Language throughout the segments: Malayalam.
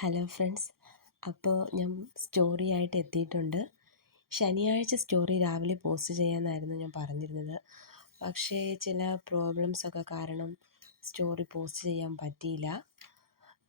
ഹലോ ഫ്രണ്ട്സ്, അപ്പോൾ ഞാൻ സ്റ്റോറി ആയിട്ട് എത്തിയിട്ടുണ്ട്. ശനിയാഴ്ച സ്റ്റോറി രാവിലെ പോസ്റ്റ് ചെയ്യാമെന്നായിരുന്നു ഞാൻ പറഞ്ഞിരുന്നത്. പക്ഷേ ചില പ്രോബ്ലംസൊക്കെ കാരണം സ്റ്റോറി പോസ്റ്റ് ചെയ്യാൻ പറ്റിയില്ല.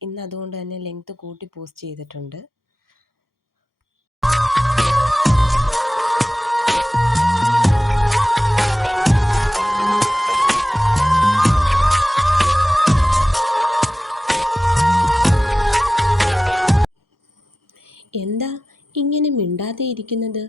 ഇന്ന് അതുകൊണ്ട് തന്നെ ലെങ്ത് കൂട്ടി പോസ്റ്റ് ചെയ്തിട്ടുണ്ട്. എന്താ ഇങ്ങനെ മിണ്ടാതെ ഇരിക്കുന്നത്?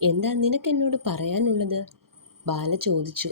എന്താ നിനക്കെന്നോട് പറയാനുള്ളത്? ബാല ചോദിച്ചു.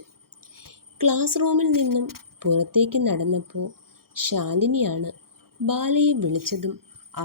ക്ലാസ് റൂമിൽ നിന്നും പുറത്തേക്ക് നടന്നപ്പോൾ ശാലിനിയാണ് ബാലയെ വിളിച്ചതും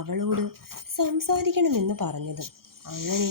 അവളോട് സംസാരിക്കണമെന്ന് പറഞ്ഞതും. അങ്ങനെ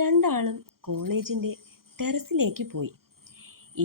രണ്ടാളും കോളേജിൻ്റെ ടെറസിലേക്ക് പോയി.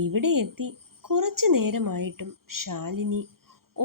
ഇവിടെ എത്തി കുറച്ചു നേരമായിട്ടും ശാലിനി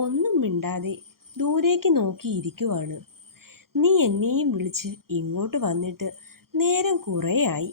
ഒന്നും മിണ്ടാതെ ദൂരേക്ക് നോക്കിയിരിക്കുവാണ്. നീ എന്നെയും വിളിച്ച് ഇങ്ങോട്ട് വന്നിട്ട് നേരം കുറേയായി,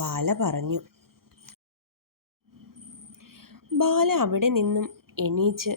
ബാല പറഞ്ഞു. ബാല അവിടെ നിന്നും എണീച്ച്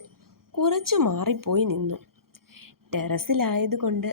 കുറച്ചു മാറിപ്പോയി നിന്നു. ടെറസിലായതുകൊണ്ട്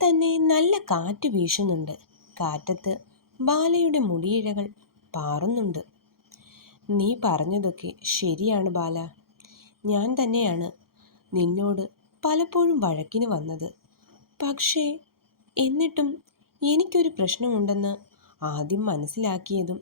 തന്നെ നല്ല കാറ്റ് വീശുന്നുണ്ട്. കാറ്റത്ത് ബാലയുടെ മുടിയിഴകൾ പാറുന്നുണ്ട്. നീ പറഞ്ഞതൊക്കെ ശരിയാണ് ബാല. ഞാൻ തന്നെയാണ് നിന്നോട് പലപ്പോഴും വഴക്കിന് വന്നത്. പക്ഷേ എന്നിട്ടും എനിക്കൊരു പ്രശ്നമുണ്ടെന്ന് ആദ്യം മനസ്സിലാക്കിയതും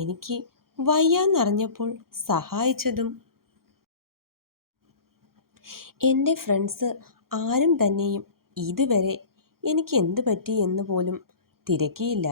എനിക്ക് വയ്യാന്നറിഞ്ഞപ്പോൾ സഹായിച്ചതും എൻ്റെ ഫ്രണ്ട്സ് ആരും തന്നെയും ഇതുവരെ എനിക്ക് എന്തു പറ്റി എന്ന് പോലും തിരക്കിയില്ല.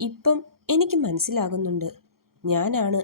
ഇപ്പം എനിക്ക് മനസ്സിലാകുന്നുണ്ട്, ഞാനാണ്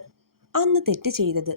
അന്ന് തെറ്റ് ചെയ്തത്.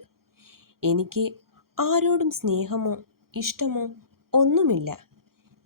എനിക്ക് ആരോടും സ്നേഹമോ ഇഷ്ടമോ ഒന്നുമില്ല.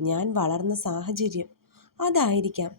ഞാൻ വളർന്ന സാഹചര്യം അതായിരിക്കാം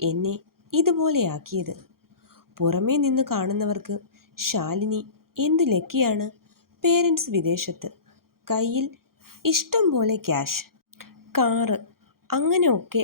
എന്നെ ഇതുപോലെയാക്കിയത്. പുറമേ നിന്ന് കാണുന്നവർക്ക് ശാലിനി എന്ത് ലക്കിയാണ്, പേരൻസ് വിദേശത്ത്, കയ്യിൽ ഇഷ്ടം പോലെ ക്യാഷ്, കാറ്, അങ്ങനെയൊക്കെ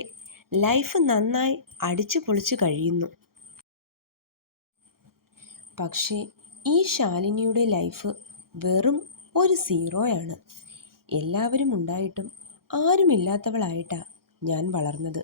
ലൈഫ് നന്നായി അടിച്ചു പൊളിച്ചു കഴിയുന്നു. പക്ഷേ ഈ ശാലിനിയുടെ ലൈഫ് വെറും ഒരു സീറോയാണ്. എല്ലാവരും ഉണ്ടായിട്ടും ആരുമില്ലാത്തവളായിട്ടാണ് ഞാൻ വളർന്നത്.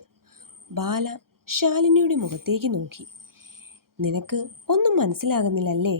ബാല ശാലിനിയുടെ മുഖത്തേക്ക് നോക്കി. നിനക്ക് ഒന്നും മനസ്സിലാകുന്നില്ലല്ലേ?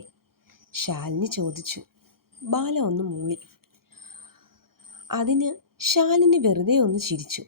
ശാലിനി ചോദിച്ചു. ബാല ഒന്ന് മൂളി. അതിന് ശാലിനി വെറുതെ ഒന്ന് ചിരിച്ചു.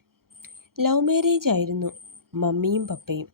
ലവ് മാരേജ് ആയിരുന്നു മമ്മിയും പപ്പയും.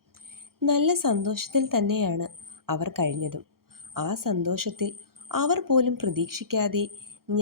നല്ല സന്തോഷത്തിൽ തന്നെയാണ് അവർ കഴിഞ്ഞതും. ആ സന്തോഷത്തിൽ അവർ പോലും പ്രതീക്ഷിക്കാതെ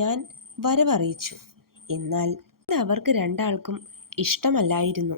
ഞാൻ വരവറിയിച്ചു. എന്നാൽ അവർക്ക് രണ്ടാൾക്കും ഇഷ്ടമല്ലായിരുന്നു.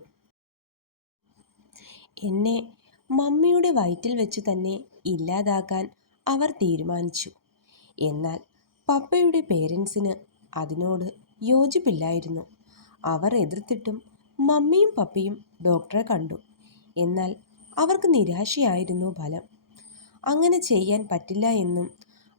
എന്നെ മമ്മിയുടെ വയറ്റിൽ വെച്ച് തന്നെ ഇല്ലാതാക്കാൻ അവർ തീരുമാനിച്ചു. എന്നാൽ പപ്പയുടെ പേരൻസിന് അതിനോട് യോജിപ്പില്ലായിരുന്നു. അവർ എതിർത്തിട്ടും മമ്മിയും പപ്പയും ഡോക്ടറെ കണ്ടു. എന്നാൽ അവർക്ക് നിരാശയായിരുന്നു ഫലം. അങ്ങനെ ചെയ്യാൻ പറ്റില്ല എന്നും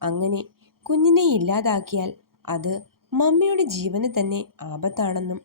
അങ്ങനെ കുഞ്ഞിനെ ഇല്ലാതാക്കിയാൽ അത് മമ്മിയുടെ ജീവന് തന്നെ ആപത്താണെന്നും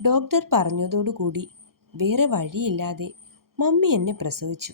ഡോക്ടർ പറഞ്ഞതോടുകൂടി വേറെ വഴിയില്ലാതെ മമ്മി എന്നെ പ്രസവിച്ചു.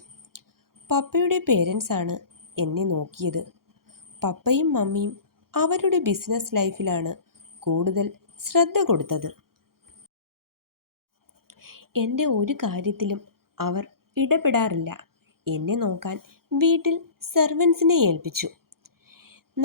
പപ്പയുടെ പേരൻസാണ് എന്നെ നോക്കിയത്. പപ്പയും മമ്മിയും അവരുടെ ബിസിനസ് ലൈഫിലാണ് കൂടുതൽ ശ്രദ്ധ കൊടുത്തത്. എൻ്റെ ഒരു കാര്യത്തിലും അവർ ഇടപെടാറില്ല. എന്നെ നോക്കാൻ വീട്ടിൽ സർവൻസിനെ ഏൽപ്പിച്ചു.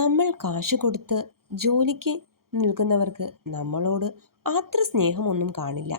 നമ്മൾ കാശ് കൊടുത്ത് ജോലിക്ക് നിൽക്കുന്നവർക്ക് നമ്മളോട് അത്ര സ്നേഹമൊന്നും കാണില്ല.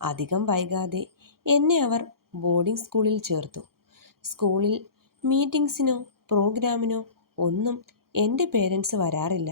അധികം വൈകാതെ എന്നെ അവർ ബോർഡിംഗ് സ്കൂളിൽ ചേർത്തു. സ്കൂളിൽ മീറ്റിംഗ്സിനോ പ്രോഗ്രാമിനോ ഒന്നും എൻ്റെ പേരൻസ് വരാറില്ല.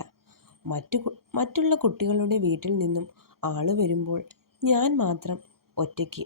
മറ്റുള്ള കുട്ടികളുടെ വീട്ടിൽ നിന്നും ആള് വരുമ്പോൾ ഞാൻ മാത്രം ഒറ്റയ്ക്ക്.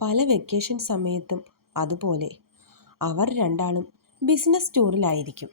പല വെക്കേഷൻ സമയത്തും അതുപോലെ. അവർ രണ്ടാളും ബിസിനസ് ടൂറിലായിരിക്കും.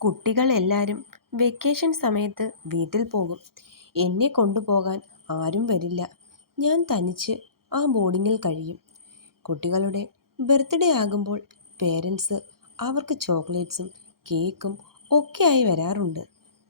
കുട്ടികൾ എല്ലാവരും വെക്കേഷൻ സമയത്ത് വീട്ടിൽ പോകും. എന്നെ കൊണ്ടുപോകാൻ ആരും വരില്ല. ഞാൻ തനിച്ച് ആ ബോർഡിങ്ങിൽ കഴിയും. കുട്ടികളുടെ ബർത്ത്ഡേ ആകുമ്പോൾ പേരൻസ് അവർക്ക് ചോക്ലേറ്റ്സും കേക്കും ഒക്കെയായി വരാറുണ്ട്.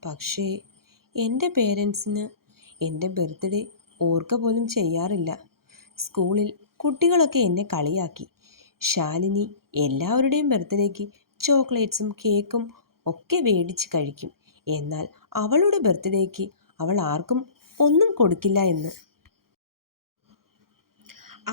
പക്ഷേ എൻ്റെ പേരൻസിന് എൻ്റെ ബർത്ത്ഡേ ഓർക്ക പോലും ചെയ്യാറില്ല. സ്കൂളിൽ കുട്ടികളൊക്കെ എന്നെ കളിയാക്കി. ശാലിനി എല്ലാവരുടെയും ബർത്ത്ഡേക്ക് ചോക്ലേറ്റ്സും കേക്കും ഒക്കെ മേടിച്ച് കഴിക്കും. എന്നാൽ അവളുടെ ബർത്ത്ഡേക്ക് അവൾ ആർക്കും ഒന്നും കൊടുക്കില്ല എന്ന്.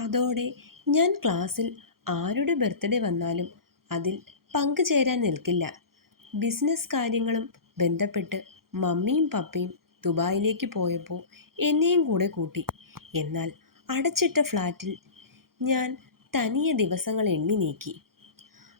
അതോടെ ഞാൻ ക്ലാസ്സിൽ ആരുടെ ബർത്ത്ഡേ വന്നാലും അതിൽ പങ്കുചേരാൻ നിൽക്കില്ല. ബിസിനസ് കാര്യങ്ങളും ബന്ധപ്പെട്ട് മമ്മിയും പപ്പയും ദുബായിലേക്ക് പോയപ്പോൾ എന്നെയും കൂടെ കൂട്ടി. എന്നാൽ അടച്ചിട്ട ഫ്ലാറ്റിൽ ഞാൻ തനിയെ ദിവസങ്ങൾ എണ്ണി നീക്കി.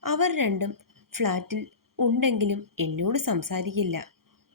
അവർ രണ്ടും ഫ്ലാറ്റിൽ ഉണ്ടെങ്കിലും എന്നോട് സംസാരിക്കില്ല.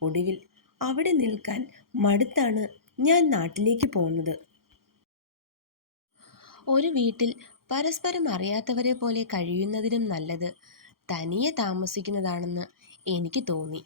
ഒടുവിൽ അവിടെ നിൽക്കാൻ മടുത്താണ് ഞാൻ നാട്ടിലേക്ക് പോന്നത്. ഒരു വീട്ടിൽ പരസ്പരം അറിയാത്തവരെ പോലെ കഴിയുന്നതിനും നല്ലത് തനിയെ താമസിക്കുന്നതാണെന്ന് എനിക്ക് തോന്നി.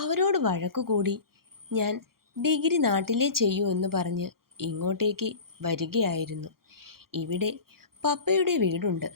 അവരോട് വഴക്കുകൂടി ഞാൻ ഡിഗ്രി നാട്ടിലേ ചെയ്യൂ എന്ന് പറഞ്ഞ് ഇങ്ങോട്ടേക്ക് വരികയായിരുന്നു. ഇവിടെ പപ്പയുടെ വീടുണ്ട്.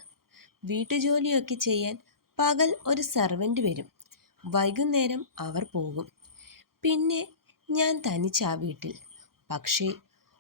വീട്ടുജോലിയൊക്കെ ചെയ്യാൻ പകൽ ഒരു സർവൻ്റ് വരും. വൈകുന്നേരം അവർ പോകും. പിന്നെ ഞാൻ തനിച്ചാ വീട്ടിൽ. പക്ഷേ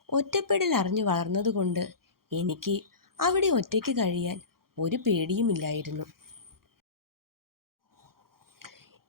ഒറ്റപ്പെടൽ അറിഞ്ഞു വളർന്നതുകൊണ്ട് എനിക്ക് അവിടെ ഒറ്റയ്ക്ക് കഴിയാൻ ഒരു പേടിയുമില്ലായിരുന്നു.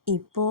ഇപ്പോൾ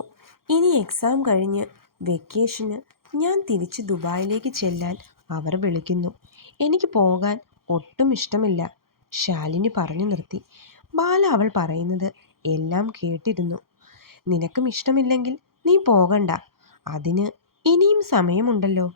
ഇനി എക്സാം കഴിഞ്ഞ് വെക്കേഷന് ഞാൻ തിരിച്ച് ദുബായിലേക്ക് ചെല്ലാൻ അവർ വിളിക്കുന്നു. എനിക്ക് പോകാൻ ഒട്ടും ഇഷ്ടമില്ല. ശാലിനി പറഞ്ഞു നിർത്തി. ബാല അവൾ പറയുന്നത് എല്ലാം കേട്ടിരുന്നു. നിനക്കും ഇഷ്ടമില്ലെങ്കിൽ നീ പോകണ്ട. അതിന് ഇനിയും സമയമുണ്ടല്ലോ.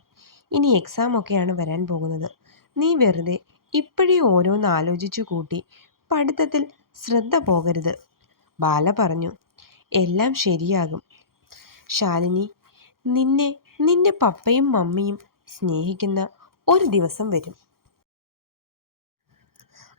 ഇനി എക്സാം ഒക്കെയാണ് വരാൻ പോകുന്നത്. നീ വെറുതെ ഇപ്പോഴേ ഓരോന്ന് ആലോചിച്ചു കൂട്ടി പഠിത്തത്തിൽ ശ്രദ്ധ പോകരുത്. ബാല പറഞ്ഞു. എല്ലാം ശരിയാകും ശാലിനി. നിന്റെ പപ്പയും മമ്മിയും സ്നേഹിക്കുന്ന ഒരു ദിവസം വരും.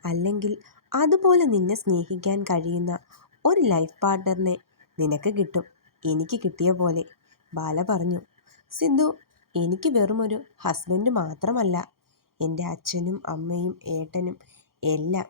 അല്ലെങ്കിൽ അതുപോലെ നിന്നെ സ്നേഹിക്കാൻ കഴിയുന്ന ഒരു ലൈഫ് പാർട്ട്ണറിനെ നിനക്ക് കിട്ടും, എനിക്ക് കിട്ടിയ പോലെ. ബാല പറഞ്ഞു. സിദ്ധു എനിക്ക് വെറുമൊരു ഹസ്ബൻഡ് മാത്രമല്ല, എൻ്റെ അച്ഛനും അമ്മയും ഏട്ടനും എല്ലാം.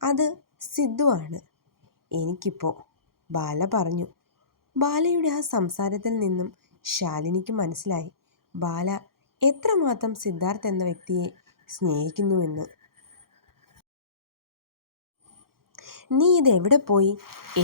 അത് സിദ്ധു ആണ് എനിക്കിപ്പോൾ, ബാല പറഞ്ഞു. ബാലയുടെ ആ സംസാരത്തിൽ നിന്നും ശാലിനിക്ക് മനസ്സിലായി ബാല എത്രമാത്രം സിദ്ധാർത്ഥ് എന്ന വ്യക്തിയെ സ്നേഹിക്കുന്നുവെന്ന്. നീ ഇതെവിടെ പോയി?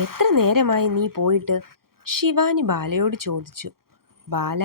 എത്ര നേരമായി നീ പോയിട്ട്? ശിവാനി ബാലയോട് ചോദിച്ചു. ബാല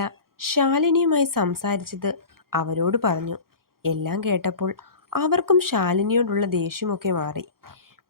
ശാലിനിയുമായി സംസാരിച്ചത് അവരോട് പറഞ്ഞു. എല്ലാം കേട്ടപ്പോൾ അവർക്കും ശാലിനിയോടുള്ള ദേഷ്യമൊക്കെ മാറി.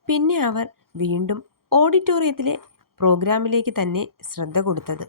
പിന്നെ അവർ വീണ്ടും ഓഡിറ്റോറിയത്തിലെ പ്രോഗ്രാമിലേക്ക് തന്നെ ശ്രദ്ധ കൊടുത്തത്.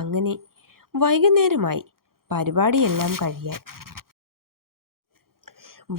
അങ്ങനെ വൈകുന്നേരമായി പരിപാടിയെല്ലാം കഴിയാൻ.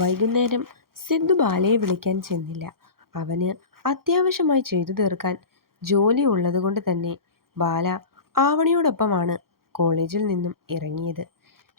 വൈകുന്നേരം സിദ്ധു ബാലയെ വിളിക്കാൻ ചെന്നില്ല. അവന് അത്യാവശ്യമായി ചെയ്തു തീർക്കാൻ ജോലി ഉള്ളതുകൊണ്ട് തന്നെ ബാല ആവണിയോടൊപ്പമാണ് കോളേജിൽ നിന്നും ഇറങ്ങിയത്.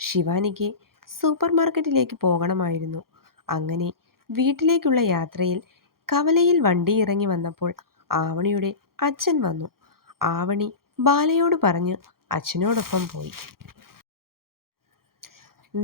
ശിവാനിക്ക് സൂപ്പർ മാർക്കറ്റിലേക്ക് പോകണമായിരുന്നു. അങ്ങനെ വീട്ടിലേക്കുള്ള യാത്രയിൽ കവലയിൽ വണ്ടി ഇറങ്ങി വന്നപ്പോൾ ആവണിയുടെ അച്ഛൻ വന്നു. ആവണി ബാലയോട് പറഞ്ഞ് അച്ഛനോടൊപ്പം പോയി.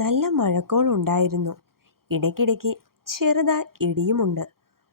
നല്ല മഴക്കോളുണ്ടായിരുന്നു. ഇടയ്ക്കിടയ്ക്ക് ചെറുതായി ഇടിയുമുണ്ട്.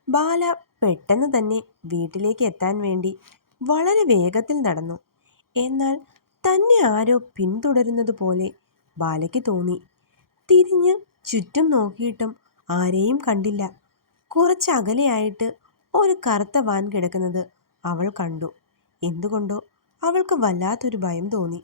ബാല പെട്ടെന്ന് തന്നെ വീട്ടിലേക്ക് എത്താൻ വേണ്ടി വളരെ വേഗത്തിൽ നടന്നു. എന്നാൽ തന്നെ ആരോ പിന്തുടരുന്നത് പോലെ ബാലയ്ക്ക് തോന്നി. തിരിഞ്ഞ് ചുറ്റും നോക്കിയിട്ടും ആരെയും കണ്ടില്ല. കുറച്ചകലെയായിട്ട് ഒരു കറുത്ത വാൻ കിടക്കുന്നത് അവൾ കണ്ടു. എന്തുകൊണ്ടോ അവൾക്ക് വല്ലാത്തൊരു ഭയം തോന്നി.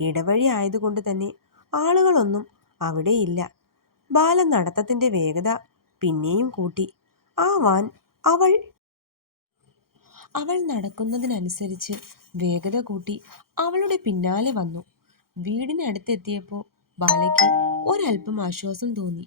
ഇടവഴി ആയതുകൊണ്ട് തന്നെ ആളുകളൊന്നും അവിടെയില്ല. ബാല നടത്തത്തിൻ്റെ വേഗത പിന്നെയും കൂട്ടി. ആ വാൻ അവൾ നടക്കുന്നതിനനുസരിച്ച് വേഗത കൂട്ടി അവളുടെ പിന്നാലെ വന്നു. വീടിനടുത്തെത്തിയപ്പോൾ ബാലയ്ക്ക് ഒരല്പം ആശ്വാസം തോന്നി.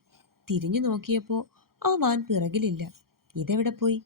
തിരിഞ്ഞു നോക്കിയപ്പോൾ ആ വാൻ പിറകിലില്ല. ഇതെവിടെ പോയി?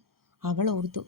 അവൾ ഓർത്തു.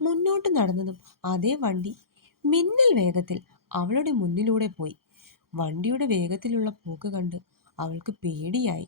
മുന്നോട്ട് നടന്നതും അതേ വണ്ടി മിന്നൽ വേഗത്തിൽ അവളുടെ മുന്നിലൂടെ പോയി. വണ്ടിയുടെ വേഗത്തിലുള്ള പോക്ക് കണ്ട് അവൾക്ക് പേടിയായി.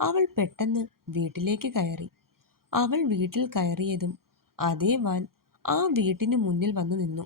അവൾ പെട്ടെന്ന് വീട്ടിലേക്ക് കയറി. അവൾ വീട്ടിൽ കയറിയതും അതേ വാൻ ആ വീട്ടിന് മുന്നിൽ വന്നു നിന്നു.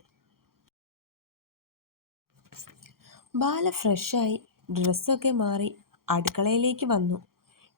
ബാല ഫ്രഷായി ഡ്രസ്സൊക്കെ മാറി അടുക്കളയിലേക്ക് വന്നു.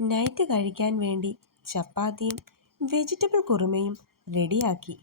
നൈറ്റ് കഴിക്കാൻ വേണ്ടി ചപ്പാത്തിയും വെജിറ്റബിൾ കുറുമയും റെഡിയാക്കി.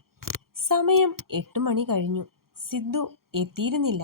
സമയം 8 മണി കഴിഞ്ഞു. സിദ്ധു എത്തിയിരുന്നില്ല.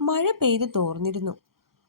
മഴ പെയ്തു തോർന്നിരുന്നു.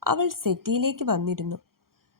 അവൾ സെറ്റിയിലേക്ക് വന്നിരുന്നു.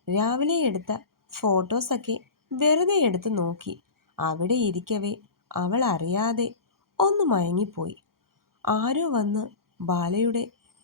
രാവിലെ എടുത്ത ഫോട്ടോസൊക്കെ വെറുതെ എടുത്ത് നോക്കി. അവിടെ ഇരിക്കവേ അവൾ അറിയാതെ ഒന്ന് മയങ്ങിപ്പോയി. ആരോ വന്ന് ബാലയുടെ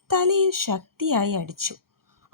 തലയിൽ ശക്തിയായി അടിച്ചു.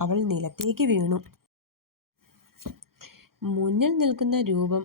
അവൾ നിലത്തേക്ക് വീണു. മുന്നിൽ നിൽക്കുന്ന രൂപം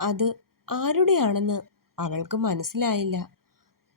അത് ആരുടെയാണെന്ന് അവൾക്ക് മനസ്സിലായില്ല.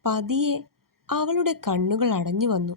പതിയെ അവളുടെ കണ്ണുകൾ അടഞ്ഞു വന്നു.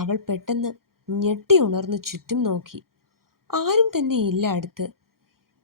അവൾ പെട്ടെന്ന് ഞെട്ടി ഉണർന്നു ചുറ്റും നോക്കി. ആരും തന്നെ ഇല്ല അടുത്ത്.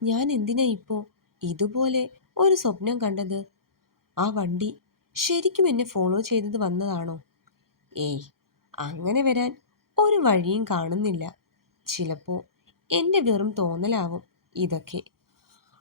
ഞാൻ എന്തിനാ ഇപ്പോൾ ഇതുപോലെ ഒരു സ്വപ്നം കണ്ടത്? ആ വണ്ടി ശരിക്കും എന്നെ ഫോളോ ചെയ്തത് വന്നതാണോ? ഏയ്, അങ്ങനെ വരാൻ ഒരു വഴിയും കാണുന്നില്ല. ചിലപ്പോൾ എൻ്റെ വെറും തോന്നലാവും ഇതൊക്കെ.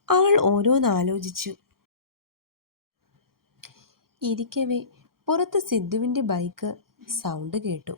അവൾ ഓരോന്നാലോചിച്ചു ഇരിക്കവേ പുറത്ത് സിദ്ധുവിൻ്റെ ബൈക്ക് സൗണ്ട് കേട്ടു.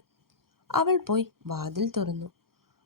അവൾ പോയി വാതിൽ തുറന്നു.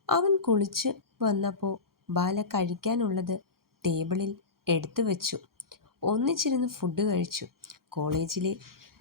അവൻ കുളിച്ച് വന്നപ്പോൾ ബാല കഴിക്കാനുള്ളത് ടേബിളിൽ എടുത്തു വെച്ചു. ഒന്നിച്ചിരുന്ന് ഫുഡ് കഴിച്ചു. കോളേജിലെ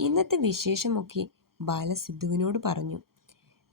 ഇന്നത്തെ വിശേഷമൊക്കെ ബാല സിദ്ധുവിനോട് പറഞ്ഞു.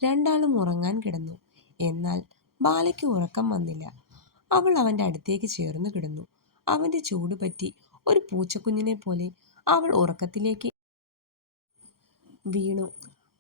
രണ്ടാളും ഉറങ്ങാൻ കിടന്നു. എന്നാൽ ബാലയ്ക്ക് ഉറക്കം വന്നില്ല. അവൾ അവൻ്റെ അടുത്തേക്ക് ചേർന്ന് കിടന്നു. അവൻ്റെ ചൂട് പറ്റി ഒരു പൂച്ചക്കുഞ്ഞിനെ പോലെ അവൾ ഉറക്കത്തിലേക്ക് വീണു.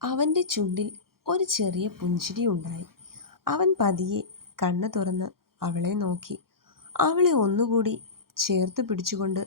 അവൻ്റെ ചുണ്ടിൽ ഒരു ചെറിയ പുഞ്ചിരി ഉണ്ടായി. അവൻ പതിയെ കണ്ണ് തുറന്ന് അവളെ നോക്കി. അവളെ ഒന്നുകൂടി ചേർത്ത് പിടിച്ചുകൊണ്ട്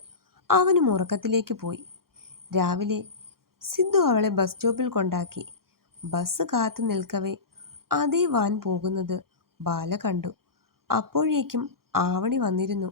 അവനും ഉറക്കത്തിലേക്ക് പോയി. രാവിലെ സിദ്ധു അവളെ ബസ് സ്റ്റോപ്പിൽ കൊണ്ടാക്കി. ബസ് കാത്തു നിൽക്കവേ അതേ വാൻ പോകുന്നത് ബാല കണ്ടു. അപ്പോഴേക്കും ആവണി വന്നിരുന്നു.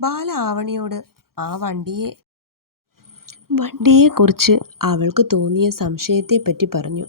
ബാല ആവണിയോട് ആ വണ്ടിയെക്കുറിച്ച് അവൾക്ക് തോന്നിയ സംശയത്തെപ്പറ്റി പറഞ്ഞു.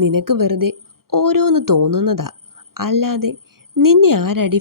നിനക്ക് വെറുതെ ഓരോന്ന് തോന്നുന്നതാ, അല്ലാതെ നിന്നെ ആരടി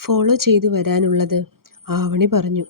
ഫോളോ ചെയ്തു വരാനുള്ളത്? ആവണി പറഞ്ഞു.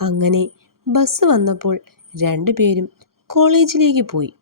അങ്ങനെ ബസ് വന്നപ്പോൾ രണ്ടുപേരും കോളേജിലേക്ക് പോയി.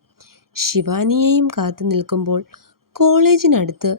ശിവാനിയെയും കാത്തു നിൽക്കുമ്പോൾ കോളേജിനടുത്ത്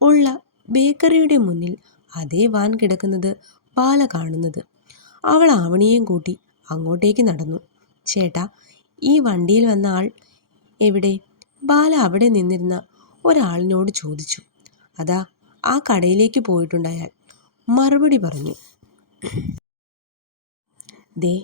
ഉള്ള ബേക്കറിയുടെ മുന്നിൽ അതേ വാൻ കിടക്കുന്നത് ബാല കാണുന്നത്. അവൾ ആവണിയെയും കൂട്ടി അങ്ങോട്ടേക്ക് നടന്നു. ചേട്ടാ, ഈ വണ്ടിയിൽ വന്ന ആൾ എവിടെ? ബാല അവിടെ നിന്നിരുന്ന ഒരാളിനോട് ചോദിച്ചു. അതാ ആ കടയിലേക്ക് പോയിട്ടുണ്ട് അയാൾ, മറുപടി പറഞ്ഞു. ദേ,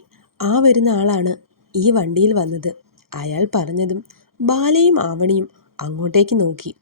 ആ വരുന്ന ആളാണ് ഈ വണ്ടിയിൽ വന്നത്. അയാൾ പറഞ്ഞതും ബാലയും ആവണിയും അങ്ങോട്ടേക്ക് നോക്കി.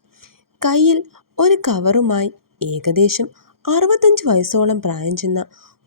കയ്യിൽ ഒരു കവറുമായി ഏകദേശം 65 വയസ്സോളം പ്രായം ചെന്ന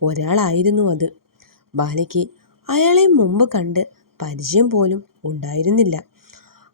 ഒരാളായിരുന്നു അത്. ബാലയ്ക്ക് അയാളെ മുമ്പ് കണ്ട് പരിചയം പോലും ഉണ്ടായിരുന്നില്ല.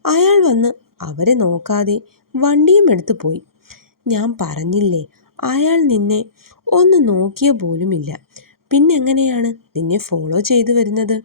അയാൾ വന്ന് അവരെ നോക്കാതെ വണ്ടിയും എടുത്തു പോയി. ഞാൻ പറഞ്ഞില്ലേ, അയാൾ നിന്നെ ഒന്ന് നോക്കിയ പോലുമില്ല. പിന്നെങ്ങനെയാണ് നിന്നെ ഫോളോ ചെയ്തു വരുന്നത്?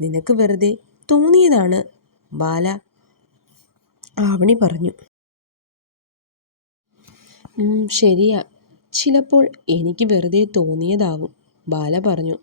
നിനക്ക് വെറുതെ തോന്നിയതാണ് ബാല, ആവണി പറഞ്ഞു. ശരിയാ, ചിലപ്പോൾ എനിക്ക് വെറുതെ തോന്നിയതാവും, ബാല പറഞ്ഞു.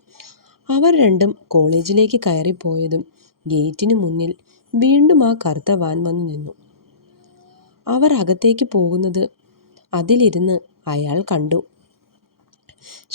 അവർ രണ്ടും കോളേജിലേക്ക് കയറിപ്പോയതും ഗേറ്റിന് മുന്നിൽ വീണ്ടും ആ കറുത്ത വാൻ വന്നു നിന്നു. അവർ അകത്തേക്ക് പോകുന്നത് അതിലിരുന്ന് അയാൾ കണ്ടു.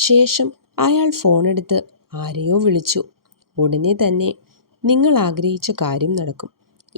ശേഷം അയാൾ ഫോണെടുത്ത് ആരെയോ വിളിച്ചു. ഉടനെ തന്നെ നിങ്ങൾ ആഗ്രഹിച്ച കാര്യം നടക്കും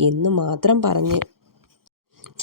എന്ന് മാത്രം പറഞ്ഞ്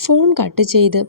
ഫോൺ കട്ട് ചെയ്ത്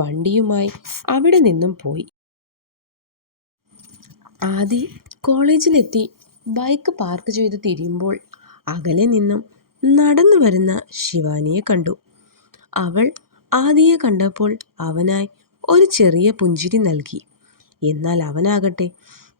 വണ്ടിയുമായി അവിടെ നിന്നും പോയി. ആദി കോളേജിലെത്തി ബൈക്ക് പാർക്ക് ചെയ്ത് തിരിയുമ്പോൾ അകലെ നിന്നും നടന്നു വരുന്ന ശിവാനിയെ കണ്ടു. അവൾ ആദിയെ കണ്ടപ്പോൾ അവനായി ഒരു ചെറിയ പുഞ്ചിരി നൽകി. എന്നാൽ അവനാകട്ടെ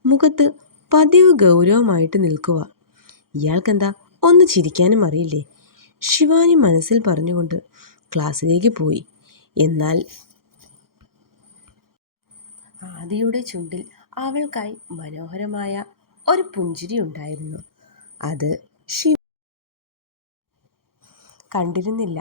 മുഖത്ത് പതിവ് ഗൗരവമായിട്ട് നിൽക്കുക. ഇയാൾക്കെന്താ ഒന്ന് ചിരിക്കാനും അറിയില്ലേ? ശിവാനി മനസ്സിൽ പറഞ്ഞുകൊണ്ട് ക്ലാസ്സിലേക്ക് പോയി. എന്നാൽ ആദിയുടെ ചുണ്ടിൽ അവൾക്കായി മനോഹരമായ ഒരു പുഞ്ചിരി ഉണ്ടായിരുന്നു. അത് കണ്ടിരുന്നില്ല.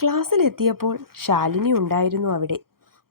ക്ലാസ്സിലെത്തിയപ്പോൾ ശാലിനി ഉണ്ടായിരുന്നു അവിടെ.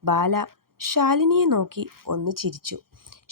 ബാല ശാലിനിയെ നോക്കി ഒന്ന് ചിരിച്ചു.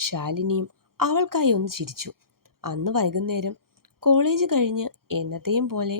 ശാലിനിയും അവൾക്കായി ഒന്ന് ചിരിച്ചു. അന്ന് വൈകുന്നേരം കോളേജ് കഴിഞ്ഞ് എന്നത്തെയും പോലെ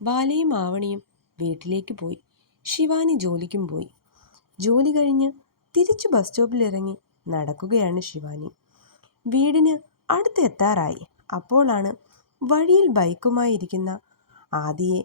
ബാലയും ആവണിയും വീട്ടിലേക്ക് പോയി. ശിവാനി ജോലിക്കും പോയി. ജോലി കഴിഞ്ഞ് തിരിച്ചു ബസ് സ്റ്റോപ്പിലിറങ്ങി നടക്കുകയാണ് ശിവാനി. വീടിന് അടുത്തെത്താറായി. അപ്പോഴാണ് വഴിയിൽ ബൈക്കുമായി ഇരിക്കുന്ന ആദിയെ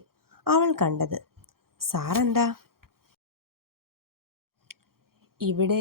അവൾ കണ്ടത്. സാറെന്താ ഇവിടെ?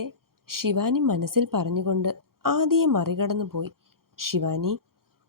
ശിവാനി മനസ്സിൽ പറഞ്ഞുകൊണ്ട് ആദിയെ മറികടന്നു പോയി. ശിവാനി,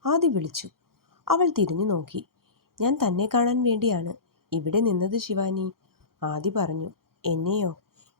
ആദി വിളിച്ചു. അവൾ തിരിഞ്ഞു നോക്കി. ഞാൻ തന്നെ കാണാൻ വേണ്ടിയാണ് ഇവിടെ നിന്നത് ശിവാനി, ആദി പറഞ്ഞു. എന്നെയോ?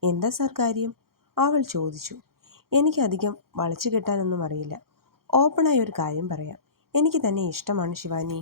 എന്താ സാർ കാര്യം? അവൾ ചോദിച്ചു. എനിക്കധികം വളച്ചു കെട്ടാനൊന്നും അറിയില്ല. ഓപ്പണായ ഒരു കാര്യം പറയാം. എനിക്ക് തന്നെ ഇഷ്ടമാണ് ശിവാനി.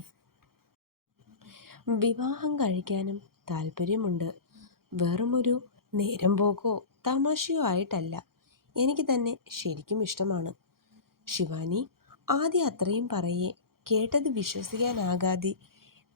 വിവാഹം കഴിക്കാനും താല്പര്യമുണ്ട്. വെറുമൊരു നേരം പോക്കോ തമാശയോ ആയിട്ടല്ല. എനിക്ക് തന്നെ ശരിക്കും ഇഷ്ടമാണ്. ശിവാനി ആദ്യം അത്രയും പറയേ കേട്ടത് വിശ്വസിക്കാനാകാതെ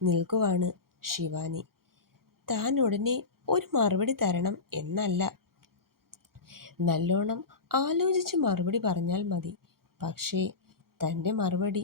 നിൽക്കുവാണ് ശിവാനി. താൻ ഉടനെ ഒരു മറുപടി തരണം എന്നല്ല, നല്ലോണം ആലോചിച്ച് മറുപടി പറഞ്ഞാൽ മതി. പക്ഷേ തൻ്റെ മറുപടി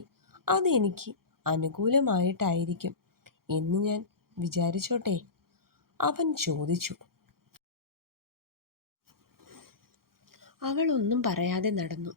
അതെനിക്ക് അനുകൂലമായിട്ടായിരിക്കും എന്ന് ഞാൻ വിചാരിച്ചോട്ടെ? അവൻ ചോദിച്ചു. അവൾ ഒന്നും പറയാതെ നടന്നു.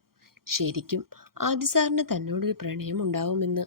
ശരിക്കും ആദി സാറിന് തന്നോടൊരു പ്രണയം ഉണ്ടാവുമെന്ന്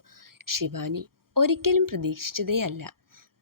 ശിവാനി ഒരിക്കലും പ്രതീക്ഷിച്ചതേയല്ല.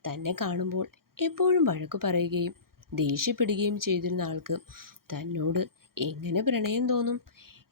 തന്നെ കാണുമ്പോൾ എപ്പോഴും വഴക്കു പറയുകയും ദേഷ്യപ്പെടുകയും ചെയ്തിരുന്ന ആൾക്ക് തന്നോട് എങ്ങനെ പ്രണയം തോന്നും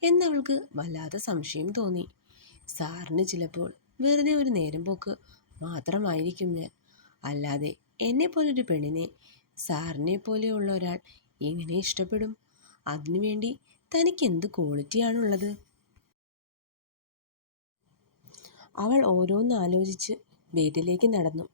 എന്നവൾക്ക് വല്ലാത്ത സംശയം തോന്നി. സാറിന് ചിലപ്പോൾ വെറുതെ ഒരു നേരം പോക്ക് മാത്രമായിരിക്കും ഞാൻ. അല്ലാതെ എന്നെപ്പോലൊരു പെണ്ണിനെ സാറിനെ പോലെയുള്ള ഒരാൾ എങ്ങനെ ഇഷ്ടപ്പെടും? അതിനുവേണ്ടി തനിക്ക് എന്ത് ക്വാളിറ്റിയാണുള്ളത്? അവൾ ഓരോന്ന് ആലോചിച്ച് വീട്ടിലേക്ക് നടന്നു.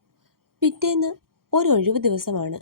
പിറ്റേന്ന് ഒരു ഒഴിവ് ദിവസമാണ്.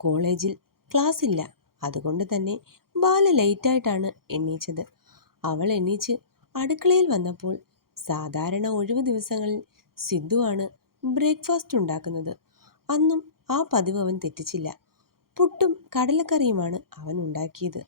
കോളേജിൽ ക്ലാസ് ഇല്ല. അതുകൊണ്ട് തന്നെ ബാല ലേറ്റായിട്ടാണ് എണീച്ചത്. അവൾ എണീച്ച് അടുക്കളയിൽ വന്നപ്പോൾ സാധാരണ ഒഴിവ് ദിവസങ്ങളിൽ സിദ്ധുവാണ് ബ്രേക്ക്ഫാസ്റ്റ് ഉണ്ടാക്കുന്നത്. അന്നും ആ പതിവ് അവൻ തെറ്റിച്ചില്ല. പുട്ടും കടലക്കറിയുമാണ് അവൻ ഉണ്ടാക്കിയത്.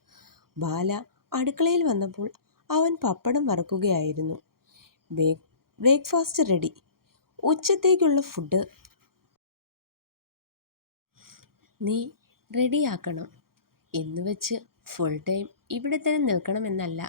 ബാല അടുക്കളയിൽ വന്നപ്പോൾ അവൻ പപ്പടം വറുക്കുകയായിരുന്നു. Breakfast ready. ഉച്ചത്തേക്കുള്ള ഫുഡ് നീ റെഡിയാക്കണം. എന്ന് വെച്ച് ഫുൾ ടൈം ഇവിടെ തന്നെ നിൽക്കണമെന്നല്ല.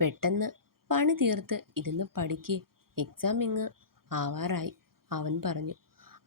പെട്ടെന്ന് പണി തീർത്ത് ഇരുന്ന് പഠിക്ക്. എക്സാം ഇങ്ങ് ആവാറായി, അവൻ പറഞ്ഞു.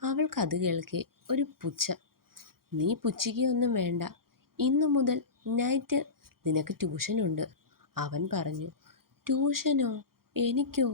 അവൾക്കത് കേൾക്കെ ഒരു പുച്ഛം. നീ പുച്ഛിക്കുകയൊന്നും വേണ്ട. ഇന്നു മുതൽ നൈറ്റ് നിനക്ക് ട്യൂഷനുണ്ട്, അവൻ പറഞ്ഞു. ട്യൂഷനോ? എനിക്കോ?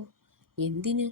എന്തിന്?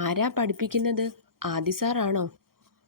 ആരാ പഠിപ്പിക്കുന്നത്? ആദി സാറാണോ?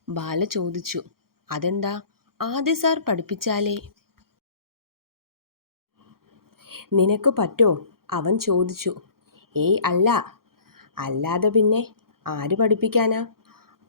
ബാല ചോദിച്ചു. അതെന്താ? ആദി സാർ പഠിപ്പിച്ചാലേ നിനക്ക് പറ്റോ? അവൻ ചോദിച്ചു. ഏയ് അല്ല. അല്ലാതെ പിന്നെ ആര് പഠിപ്പിക്കാനാ?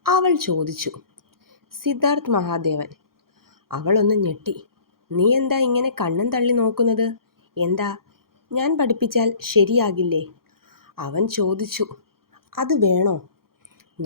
അവൾ ചോദിച്ചു. സിദ്ധാർത്ഥ് മഹാദേവൻ. അവളൊന്ന് ഞെട്ടി. നീ എന്താ ഇങ്ങനെ കണ്ണും തള്ളി നോക്കുന്നത്? എന്താ, ഞാൻ പഠിപ്പിച്ചാൽ ശരിയാകില്ലേ? അവൻ ചോദിച്ചു. അത് വേണോ?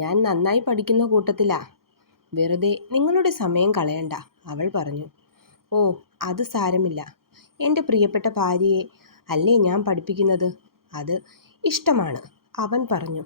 ഞാൻ നന്നായി പഠിക്കുന്ന കൂട്ടത്തിലാ. വെറുതെ നിങ്ങളുടെ സമയം കളയണ്ട, അവൾ പറഞ്ഞു. ഓ, അത് സാരമില്ല. എൻ്റെ പ്രിയപ്പെട്ട ഭാര്യയെ അല്ലേ ഞാൻ പഠിപ്പിക്കുന്നത്. അത് ഇഷ്ടമാണ്, അവൻ പറഞ്ഞു.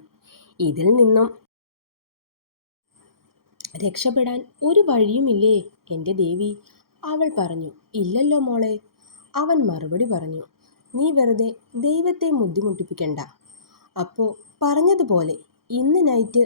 ഇതിൽ നിന്നും രക്ഷപ്പെടാൻ ഒരു വഴിയുമില്ലേ എൻ്റെ ദേവി? അവൾ പറഞ്ഞു. ഇല്ലല്ലോ മോളെ, അവൻ മറുപടി പറഞ്ഞു. നീ വെറുതെ ദൈവത്തെ ബുദ്ധിമുട്ടിപ്പിക്കണ്ട. അപ്പോൾ പറഞ്ഞതുപോലെ ഇന്ന് നൈറ്റ്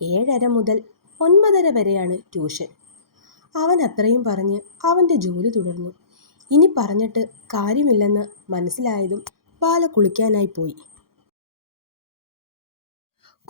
7:30 മുതൽ 9:30 വരെയാണ് ട്യൂഷൻ. അവൻ അത്രയും പറഞ്ഞ് അവൻ്റെ ജോലി തുടർന്നു. ഇനി പറഞ്ഞിട്ട് കാര്യമില്ലെന്ന് മനസ്സിലായതും ബാല കുളിക്കാനായി പോയി.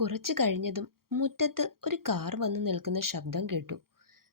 കുറച്ചു കഴിഞ്ഞതും മുറ്റത്ത് ഒരു കാർ വന്ന് നിൽക്കുന്ന ശബ്ദം കേട്ടു.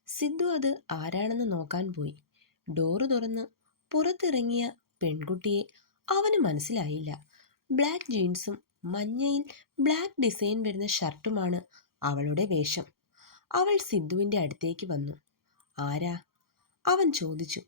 സിദ്ധു അത് ആരാണെന്ന് നോക്കാൻ പോയി. ഡോറ് തുറന്ന് പുറത്തിറങ്ങിയ പെൺകുട്ടിയെ അവന് മനസ്സിലായില്ല. ബ്ലാക്ക് ജീൻസും മഞ്ഞയിൽ ബ്ലാക്ക് ഡിസൈൻ വരുന്ന ഷർട്ടുമാണ് അവളുടെ വേഷം. അവൾ സിദ്ധുവിൻ്റെ അടുത്തേക്ക് വന്നു. ആരാ? അവൻ ചോദിച്ചു.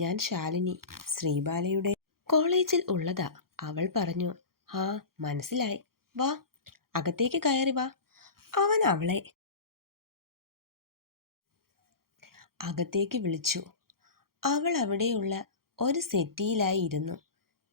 ഞാൻ ശാലിനി, ശ്രീബാലയുടെ കോളേജിൽ ഉള്ളതാ, അവൾ പറഞ്ഞു. ആ, മനസ്സിലായി. വാ, അകത്തേക്ക് കയറി വാ. അവൻ അവളെ അകത്തേക്ക് വിളിച്ചു. അവൾ അവിടെയുള്ള ഒരു സെറ്റിയിലായി ഇരുന്നു.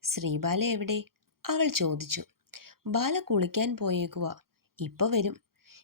ശ്രീബാല എവിടെ? അവൾ ചോദിച്ചു. ബാല കുളിക്കാൻ പോയേക്കുവാ, ഇപ്പൊ വരും.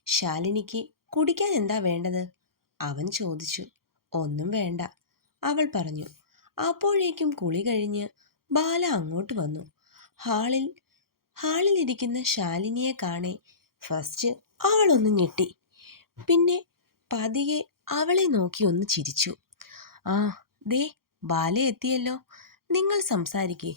ശാലിനിക്ക് കുടിക്കാൻ എന്താ വേണ്ടത്? അവൻ ചോദിച്ചു. ഒന്നും വേണ്ട, അവൾ പറഞ്ഞു. അപ്പോഴേക്കും കുളി കഴിഞ്ഞ് ബാല അങ്ങോട്ട് വന്നു. ഹാളിലിരിക്കുന്ന ശാലിനിയെ കാണെ ഫസ്റ്റ് അവളൊന്ന് ഞെട്ടി. പിന്നെ പതിയെ അവളെ നോക്കി ഒന്ന് ചിരിച്ചു. ആ, ദേ ബാല എത്തിയല്ലോ. നിങ്ങൾ സംസാരിക്കേ,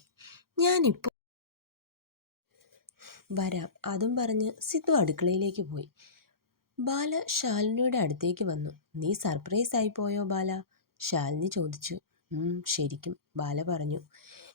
ഞാനിപ്പോൾ വരാം. അതും പറഞ്ഞ് സിദ്ധു അടുക്കളയിലേക്ക് പോയി. ബാല ശാലിനിയുടെ അടുത്തേക്ക് വന്നു. നീ സർപ്രൈസ് ആയി പോയോ ബാല? ശാലിനി ചോദിച്ചു. ശരിക്കും, ബാല പറഞ്ഞു.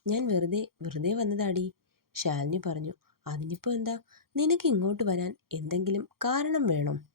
ഞാൻ വെറുതെ വെറുതെ വന്നതാടി, ശാലിനി പറഞ്ഞു. അതിനിപ്പോൾ എന്താ? നിനക്ക് ഇങ്ങോട്ട് വരാൻ എന്തെങ്കിലും കാരണം വേണം?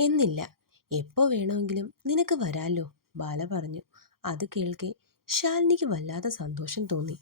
എന്നില്ല, എപ്പോൾ വേണമെങ്കിലും നിനക്ക് വരാലോ, ബാല പറഞ്ഞു. അത് കേൾക്കെ ശാലിനിക്ക് വല്ലാത്ത സന്തോഷം തോന്നി.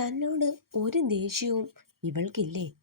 തന്നോട് ഒരു ദേഷ്യവും ഇവൾക്കില്ലേ?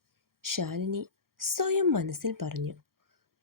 ശാലിനി സ്വയം മനസ്സിൽ പറഞ്ഞു.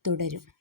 തുടരും.